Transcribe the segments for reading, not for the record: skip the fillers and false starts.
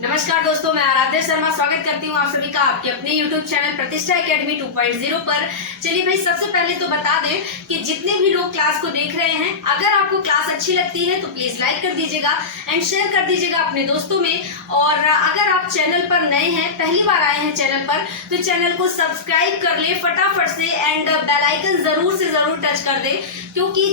नमस्कार दोस्तों, मैं आराध्या शर्मा स्वागत करती हूँ आप सभी का आपके अपने YouTube चैनल प्रतिष्ठा एकेडमी 2.0 पर। चलिए भाई, सबसे पहले तो बता दें कि जितने भी लोग क्लास को देख रहे हैं, अगर आपको क्लास अच्छी लगती है तो प्लीज लाइक कर दीजिएगा एंड शेयर कर दीजिएगा अपने दोस्तों में। और अगर आप चैनल पर नए हैं, पहली बार आए हैं चैनल पर, तो चैनल को सब्सक्राइब कर ले फटाफट से एंड बेल आइकन जरूर से जरूर टच कर दे, क्योंकि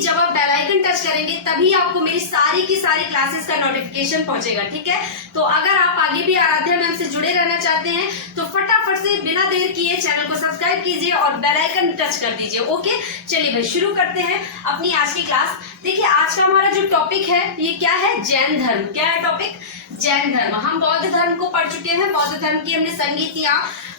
जब आप बेल आइकन टच करेंगे तभी आपको मेरी सारी की सारी क्लासेस का नोटिफिकेशन पहुंचेगा। ठीक है, तो अगर आप आगे भी आराध्या मैम से जुड़े रहना चाहते हैं तो फटाफट से बिना देर किए चैनल को सब्सक्राइब कीजिए और बेल आइकन टच कर दीजिए। ओके, चलिए भाई शुरू करते हैं अपनी आज की क्लास। देखिए, आज का हमारा जो टॉपिक है ये क्या है? जैन धर्म। क्या है टॉपिक? जैन धर्म। हम बौद्ध धर्म को पढ़ चुके हैं। बौद्ध धर्म की हमने संगीतियां,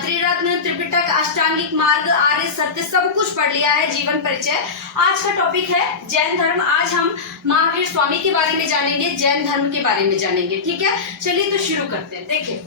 त्रिरत्न, त्रिपिटक, अष्टांगिक मार्ग, आर्य सत्य सब कुछ पढ़ लिया है, जीवन परिचय। आज का टॉपिक है जैन धर्म। आज हम महावीर स्वामी के बारे में जानेंगे, जैन धर्म के बारे में जानेंगे। ठीक है, चलिए तो शुरू करते हैं। देखिए,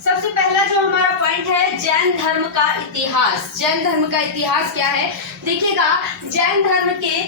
सबसे पहला जो हमारा पॉइंट है, जैन धर्म का इतिहास। जैन धर्म का इतिहास क्या है? देखिएगा, जैन धर्म के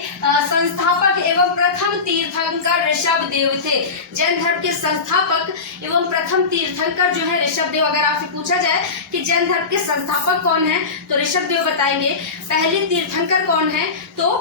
संस्थापक एवं प्रथम तीर्थंकर ऋषभ देव थे। जैन धर्म के संस्थापक एवं प्रथम तीर्थंकर जो है ऋषभ देव। अगर आपसे पूछा जाए कि जैन धर्म के संस्थापक कौन है तो ऋषभ देव बताएंगे। पहले तीर्थंकर कौन है तो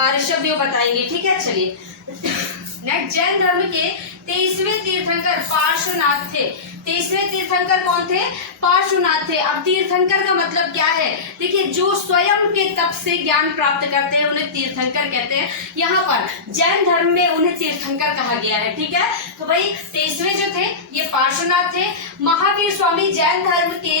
ऋषभ देव बताएंगे। ठीक है, चलिए नेक्स्ट, जैन धर्म के 23वें तीर्थंकर पार्श्वनाथ थे। 23वें तीर्थंकर कौन थे? पार्श्वनाथ थे। अब तीर्थंकर का मतलब क्या है? देखिए, जो स्वयं के तप से ज्ञान प्राप्त करते हैं उन्हें तीर्थंकर कहते हैं। यहाँ पर जैन धर्म में उन्हें तीर्थंकर कहा गया है। ठीक है, तो भाई 23वें जो थे ये पार्श्वनाथ थे। महावीर स्वामी जैन धर्म के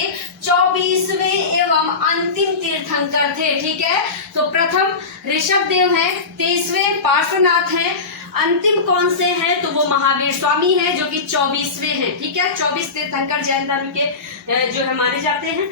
24वें एवं अंतिम तीर्थंकर थे। ठीक है, तो प्रथम ऋषभ देव है, 23वें पार्श्वनाथ है, अंतिम कौन से हैं तो वो महावीर स्वामी हैं जो कि 24वें हैं। ठीक है, 24 तीर्थंकर जैन धर्म के जो है माने जाते हैं।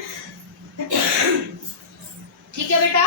ठीक है बेटा,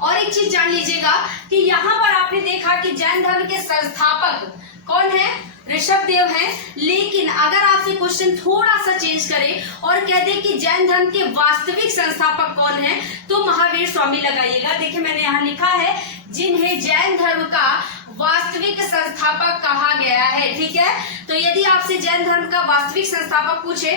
और एक चीज जान लीजिएगा कि यहाँ पर आपने देखा कि जैन धर्म के संस्थापक कौन है? ऋषभ देव हैं। लेकिन अगर आपसे क्वेश्चन थोड़ा सा चेंज करें और कह दे कि जैन धर्म के वास्तविक संस्थापक कौन है तो महावीर स्वामी लगाइएगा। देखिए, मैंने यहाँ लिखा है जिन्हें जैन धर्म का वास्तविक संस्थापक कहा गया है। ठीक है, तो यदि आपसे जैन धर्म का वास्तविक संस्थापक पूछे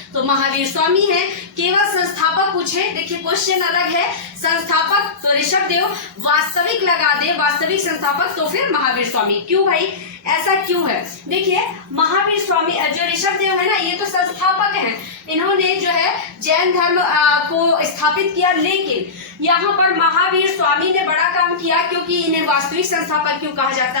तो महावीर स्वामी है। केवल संस्थापक पूछे, देखिए क्वेश्चन अलग है, संस्थापक तो ऋषभ देव, वास्तविक लगा दे, वास्तविक संस्थापक तो फिर महावीर स्वामी। क्यों भाई, ऐसा क्यों है? देखिए, महावीर स्वामी जो ऋषभ देव है ना, ये तो संस्थापक हैं, इन्होंने जो है जैन धर्म को स्थापित किया। लेकिन यहाँ पर महावीर स्वामी ने बड़ा काम किया। क्योंकि इन्हें वास्तविक संस्थापक क्यों कहा जाता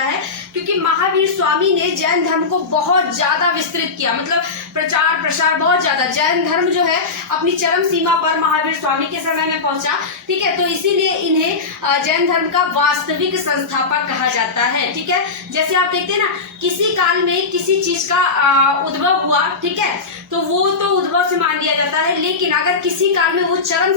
है? क्योंकि महावीर स्वामी ने जैन धर्म को बहुत ज्यादा विस्तृत किया, मतलब प्रचार प्रसार बहुत ज्यादा। जैन धर्म जो है अपनी चरम सीमा पर महावीर स्वामी के समय में पहुंचा। ठीक है, तो इसीलिए इन्हें जैन धर्म का वास्तविक संस्थापक कहा जाता है। ठीक है, जैसे आप देखते हैं ना, किसी काल में किसी चीज का उद्भव हुआ, ठीक है, तो वो तो उद्भव से मान लिया जाता है। लेकिन अगर किसी काल में वो चरम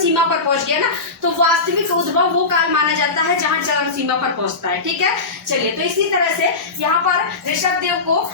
सीमा पर पहुंच गया ना, तो वास्तविक उद्भव वो काल माना जाता है जहां चरम सीमा पर पहुंचता है। ठीक है, चलिए, तो इसी तरह से यहाँ पर ऋषभ देव को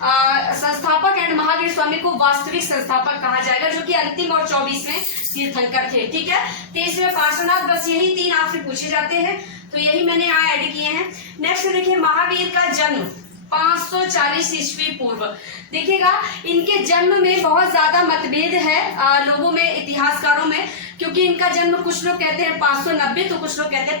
संस्थापक एंड महावीर स्वामी को वास्तविक संस्थापक कहा जाएगा, जो कि अंतिम और 24वें तीर्थंकर थे। ठीक है, 23वें पार्श्वनाथ। बस यही 3 आपसे पूछे जाते हैं, तो यही मैंने यहाँ ऐड किए हैं। नेक्स्ट देखिए, महावीर का जन्म 540 ईस्वी पूर्व। देखिएगा, इनके जन्म में बहुत ज्यादा मतभेद है लोगों में, इतिहासकारों में, क्योंकि इनका जन्म कुछ लोग कहते हैं 590 तो कुछ लोग कहते हैं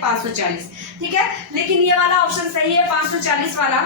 540। ठीक है, लेकिन ये वाला ऑप्शन सही है, 540 वाला।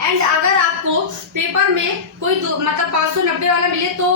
एंड अगर आपको पेपर में कोई मतलब 590 वाला मिले तो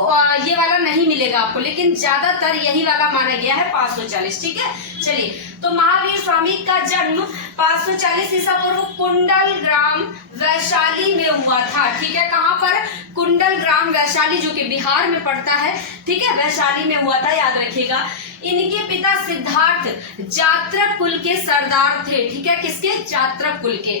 ये वाला नहीं मिलेगा आपको, लेकिन ज्यादातर यही वाला माना गया है 540। ठीक है, चलिए, तो महावीर स्वामी का जन्म 540 ईसा पूर्व कुंडल ग्राम वैशाली में हुआ था। ठीक है, कहाँ पर? कुंडल ग्राम वैशाली, जो कि बिहार में पड़ता है। ठीक है, वैशाली में हुआ था, याद रखिएगा। इनके पिता सिद्धार्थ जात्रक कुल के सरदार थे। ठीक है, किसके? जात्रक कुल के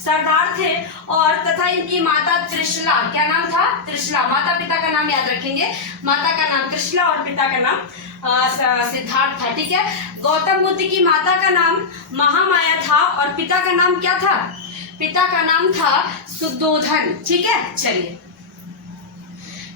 सरदार थे। और तथा इनकी माता त्रिशला, क्या नाम था? त्रिशला। माता पिता का नाम याद रखेंगे, माता का नाम त्रिशला और पिता का नाम सिद्धार्थ था। ठीक है, गौतम बुद्ध की माता का नाम महामाया था और पिता का नाम क्या था? पिता का नाम था सुद्धोधन। ठीक है, चलिए,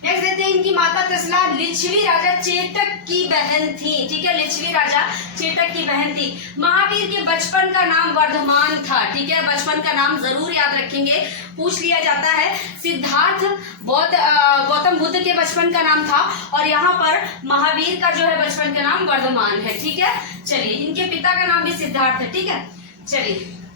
नेक्स्ट देखते हैं इनकी माता त्रिशला लिच्छवी राजा चेतक की बहन थी, ठीक है, लिच्छवी राजा चेतक की बहन थी। महावीर के बचपन का नाम वर्धमान था, ठीक है, बचपन का नाम जरूर याद रखेंगे, पूछ लिया जाता है। सिद्धार्थ गौतम बुद्ध के बचपन का नाम था और यहाँ पर महावीर का जो है बचपन का नाम वर्धमान है, ठीक है। चलिए इनके पिता का नाम भी सिद्धार्थ है, ठीक है। चलिए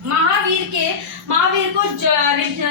महावीर को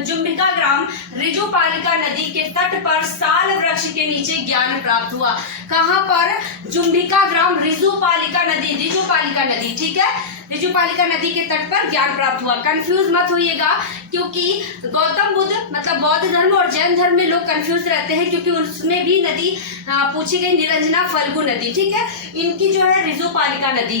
जुम्बिका ग्राम ऋजुपालिका नदी के तट पर साल वृक्ष के नीचे ज्ञान प्राप्त हुआ। कहाँ पर? जुम्बिका ग्राम ऋजुपालिका नदी, ठीक है, ऋजुपालिका नदी के तट पर ज्ञान प्राप्त हुआ। कंफ्यूज मत होइएगा, क्योंकि गौतम बुद्ध मतलब बौद्ध धर्म और जैन धर्म में लोग कंफ्यूज रहते हैं, क्योंकि उसमें भी नदी पूछी गई निरंजना फल्गु नदी, ठीक है। इनकी जो है ऋजुपालिका नदी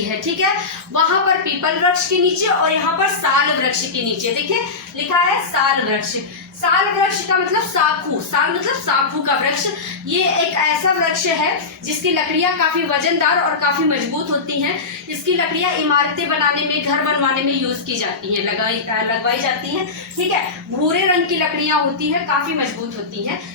है, ठीक है, वहां पर पीपल वृक्ष के नीचे और यहाँ पर साल वृक्ष के नीचे, देखिए लिखा है साल वृक्ष। साल वृक्ष का मतलब साखू, साल मतलब साखू का वृक्ष। ये एक ऐसा वृक्ष है जिसकी लकड़ियां काफी वजनदार और काफी मजबूत होती हैं। इसकी लकड़ियां इमारतें बनाने में, घर बनवाने में यूज की जाती हैं, लगवाई जाती हैं, ठीक है। भूरे रंग की लकड़ियां होती है, काफी मजबूत होती हैं।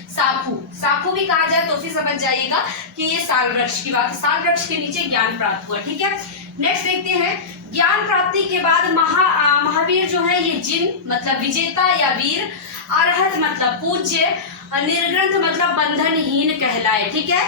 साखू भी कहा जाए तो भी समझ जाइएगा कि ये साल वृक्ष की बात। साल वृक्ष के नीचे ज्ञान प्राप्त हुआ, ठीक है। नेक्स्ट देखते हैं, ज्ञान प्राप्ति के बाद महावीर जो है ये जिन मतलब विजेता या वीर, अरहत मतलब पूज्य, निर्ग्रंथ मतलब बंधनहीन कहलाए, ठीक है।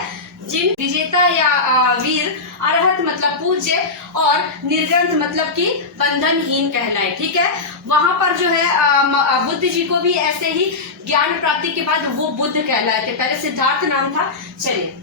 जिन विजेता या वीर, अरहत मतलब पूज्य और निर्ग्रंथ मतलब कि बंधनहीन कहलाए, ठीक है। वहां पर जो है बुद्ध जी को भी ऐसे ही ज्ञान प्राप्ति के बाद वो बुद्ध कहलाए थे, पहले सिद्धार्थ नाम था। चलिए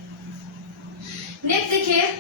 नेक्स्ट देखिए,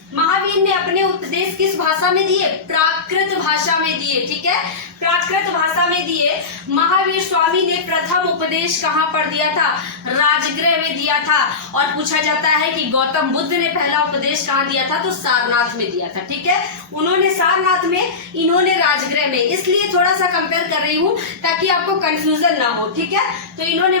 महावीर ने अपने उपदेश किस भाषा में दिए? प्राकृत भाषा में दिए, ठीक है, प्राकृत भाषा में दिए। महावीर स्वामी ने प्रथम उपदेश कहाँ पर दिया था? राजगृह में दिया था। और पूछा जाता है कि गौतम बुद्ध ने पहला उपदेश कहाँ दिया था? तो सारनाथ में दिया था, ठीक है। उन्होंने सारनाथ में, इन्होंने राजगृह में, इसलिए थोड़ा सा कंपेयर कर रही हूँ ताकि आपको कंफ्यूजन ना हो, ठीक है। तो इन्होंने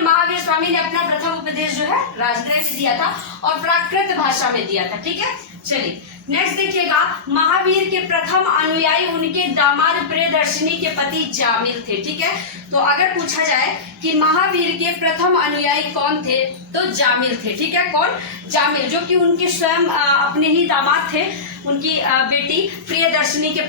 महावीर स्वामी ने अपना प्रथम उपदेश जो है राजगृह में दिया था और प्राकृत भाषा में दिया था, ठीक है। चलिए नेक्स्ट देखिएगा, महावीर के प्रथम अनुयायी उनके दामाद प्रियदर्शिनी के पति जामिल थे, ठीक है। तो अगर पूछा जाए कि महावीर के प्रथम अनुयायी कौन थे, तो जामिल थे, ठीक है। कौन? जामिल, जो कि उनके स्वयं अपने ही दामाद थे, उनकी बेटी प्रियदर्शिनी के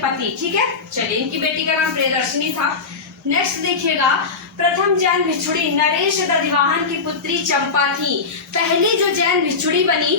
पति, ठीक है। चलिए इनकी बेटी का नाम प्रियदर्शिनी था। नेक्स्ट देखिएगा, प्रथम जैन भिक्षुड़ी नरेश दधिवाहन की पुत्री चंपा थी। पहली जो जैन भिक्षुड़ी बनी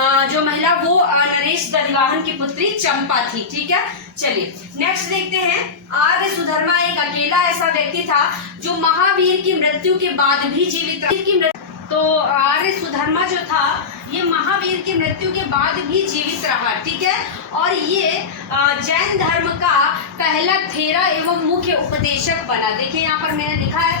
जो महिला, वो नरेश दधिवाहन की पुत्री चंपा थी, ठीक है। चलिए नेक्स्ट देखते हैं, आर्य सुधर्मा एक अकेला ऐसा व्यक्ति था जो महावीर की मृत्यु के बाद भी जीवित रहा। तो आर्य सुधर्मा जो था ये महावीर की मृत्यु के बाद भी जीवित रहा, ठीक है। और ये जैन धर्म का पहला थेरा एवं मुख्य उपदेशक बना। देखिए यहाँ पर मैंने लिखा है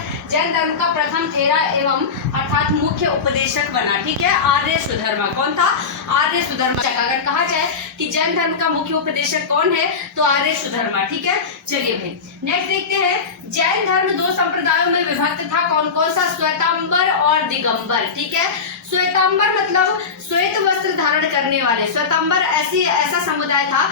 जैन धर्म का प्रथम थेरा एवं अर्थात मुख्य उपदेशक बना, ठीक है, आर्य सुधर्मा। कौन था? आर्य सुधर्मा। अगर कहा जाए कि जैन धर्म का मुख्य उपदेशक कौन है, तो आर्य सुधर्मा, ठीक है। चलिए भाई नेक्स्ट देखते हैं, जैन धर्म दो संप्रदायों में विभक्त था। कौन कौन सा? श्वेतांबर और दिगंबर, ठीक है। श्वेतांबर मतलब श्वेत वस्त्र धारण करने वाले। श्वेतांबर ऐसा समुदाय था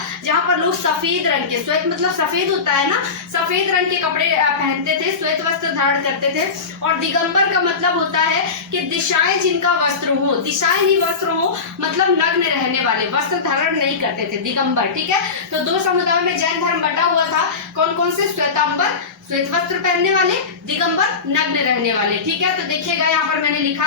जहां पर लोग सफेद रंग के, श्वेत मतलब सफेद होता है ना, सफेद रंग के कपड़े पहनते थे, श्वेत वस्त्र धारण करते थे। और दिगंबर का मतलब होता है कि दिशाएं जिनका वस्त्र हो, दिशाएं ही वस्त्र हो, मतलब नग्न रहने वाले, वस्त्र धारण नहीं करते थे, दिगंबर, ठीक है। तो दो समुदायों में जैन धर्म बटा हुआ था। कौन कौन से? श्वेतांबर श्वेत वस्त्र पहनने वाले, दिगंबर नग्न रहने वाले, ठीक है। तो देखिएगा यहाँ पर मैंने लिखा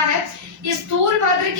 है, स्थूलभद्र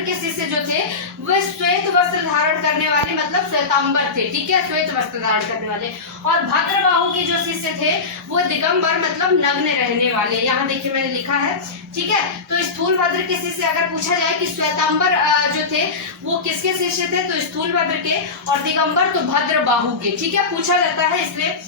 के शिष्य जो थे वे श्वेत वस्त्र धारण करने वाले मतलब श्वेतांबर थे, ठीक है, श्वेत वस्त्र धारण करने वाले। और भद्रबाहु के जो शिष्य थे वो दिगंबर मतलब नग्न रहने वाले। यहाँ देखिए मैंने लिखा है, ठीक है। तो स्थूलभद्र के शिष्य, अगर पूछा जाए कि श्वेतांबर जो थे वो किसके शिष्य थे, तो स्थूलभद्र के, और दिगंबर तो भद्रबाहु के, ठीक है, पूछा जाता है इसलिए।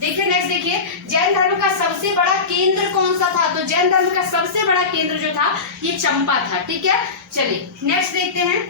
देखिए नेक्स्ट देखिए, जैन धर्म का सबसे बड़ा केंद्र कौन सा था? तो जैन धर्म का सबसे बड़ा केंद्र जो था ये चंपा था, ठीक है। चलिए नेक्स्ट देखते हैं,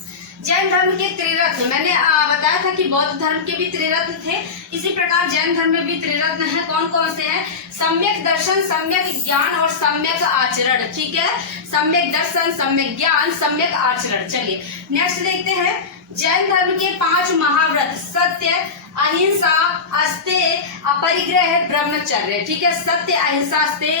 जैन धर्म के त्रिरत्न। मैंने बताया था कि बौद्ध धर्म के भी त्रिरत्न थे, इसी प्रकार जैन धर्म में भी त्रिरत्न है। कौन कौन से हैं? सम्यक दर्शन, सम्यक ज्ञान और सम्यक आचरण, ठीक है। सम्यक दर्शन, सम्यक ज्ञान, सम्यक आचरण। चलिए नेक्स्ट देखते हैं, जैन धर्म के 5 महाव्रत सत्य, अहिंसा, अस्तेय, अपरिग्रह, ब्रह्मचर्य। ठीक है, सत्य, अहिंसा, अस्तेय,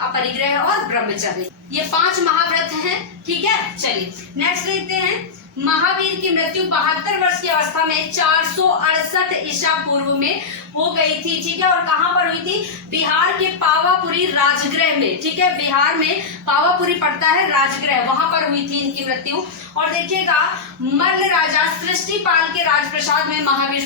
अपरिग्रह और ब्रह्मचर्य, ये 5 महाव्रत हैं। ठीक है, चलिए नेक्स्ट देखते हैं। महावीर की मृत्यु 72 वर्ष की अवस्था में 468 ईसा पूर्व में हो गई थी। ठीक है, और कहाँ पर हुई थी? बिहार के पावापुरी राजगृह में। ठीक है, बिहार में पावापुरी पड़ता है राजगृह, वहां पर हुई थी इनकी मृत्यु। और देखिएगा, मल्ल राजा सृष्टिपाल के राजप्रसाद में महावीर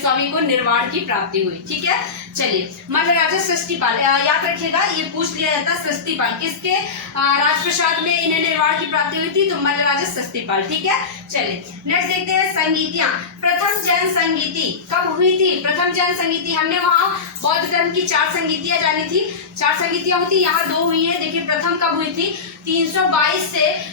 स्वामी को निर्वाण की प्राप्ति हुई। ठीक है, चलिए मल्ल राजा सृष्टिपाल, याद रखिएगा, ये पूछ लिया जाता सृष्टिपाल किसके राजप्रसाद में इन्हें निर्वाण की प्राप्ति हुई थी? तो मल्ल राजा सृष्टिपाल। ठीक है, चलिए नेक्स्ट देखते हैं संगीतियां। प्रथम जैन संगीति कब हुई थी? प्रथम जैन संगीति, हमने वहां बौद्ध धर्म की 4 संगीतियां जानी थी, 4 संगीतियां होती, यहाँ 2 हुई है। देखिए प्रथम कब हुई थी? 322 से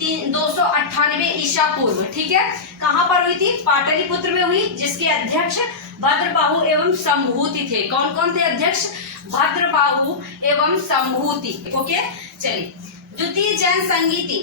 298 ईसा पूर्व। ठीक है, कहाँ पर हुई थी? पाटलिपुत्र में हुई, जिसके अध्यक्ष भद्रबाहु एवं संभूति थे। कौन कौन थे अध्यक्ष? भद्रबाहु एवं संभूति। ओके, चलिए द्वितीय जैन संगीति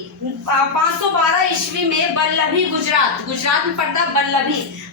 512 ईस्वी में बल्लभी, गुजरात में पड़ता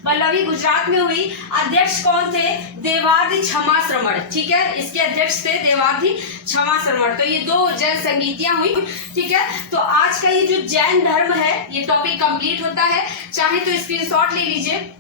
बल्लभी गुजरात में हुई। अध्यक्ष कौन थे? देवादि क्षमा श्रमण। ठीक है, इसके अध्यक्ष थे देवादि क्षमा श्रमण। तो ये 2 जैन संगीतियां हुई। ठीक है, तो आज का ये जो जैन धर्म है ये टॉपिक कंप्लीट होता है। चाहे तो स्क्रीनशॉट ले लीजिए।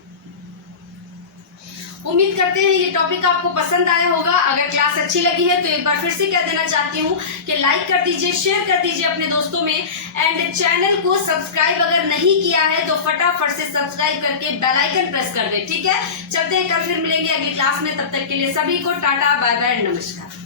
उम्मीद करते हैं ये टॉपिक आपको पसंद आया होगा। अगर क्लास अच्छी लगी है तो एक बार फिर से कह देना चाहती हूँ कि लाइक कर दीजिए, शेयर कर दीजिए अपने दोस्तों में, एंड चैनल को सब्सक्राइब अगर नहीं किया है तो फटाफट से सब्सक्राइब करके बेल आइकन प्रेस कर दे। ठीक है, चलते हैं, कल फिर मिलेंगे अगली क्लास में। तब तक के लिए सभी को टाटा, बाय बाय, नमस्कार।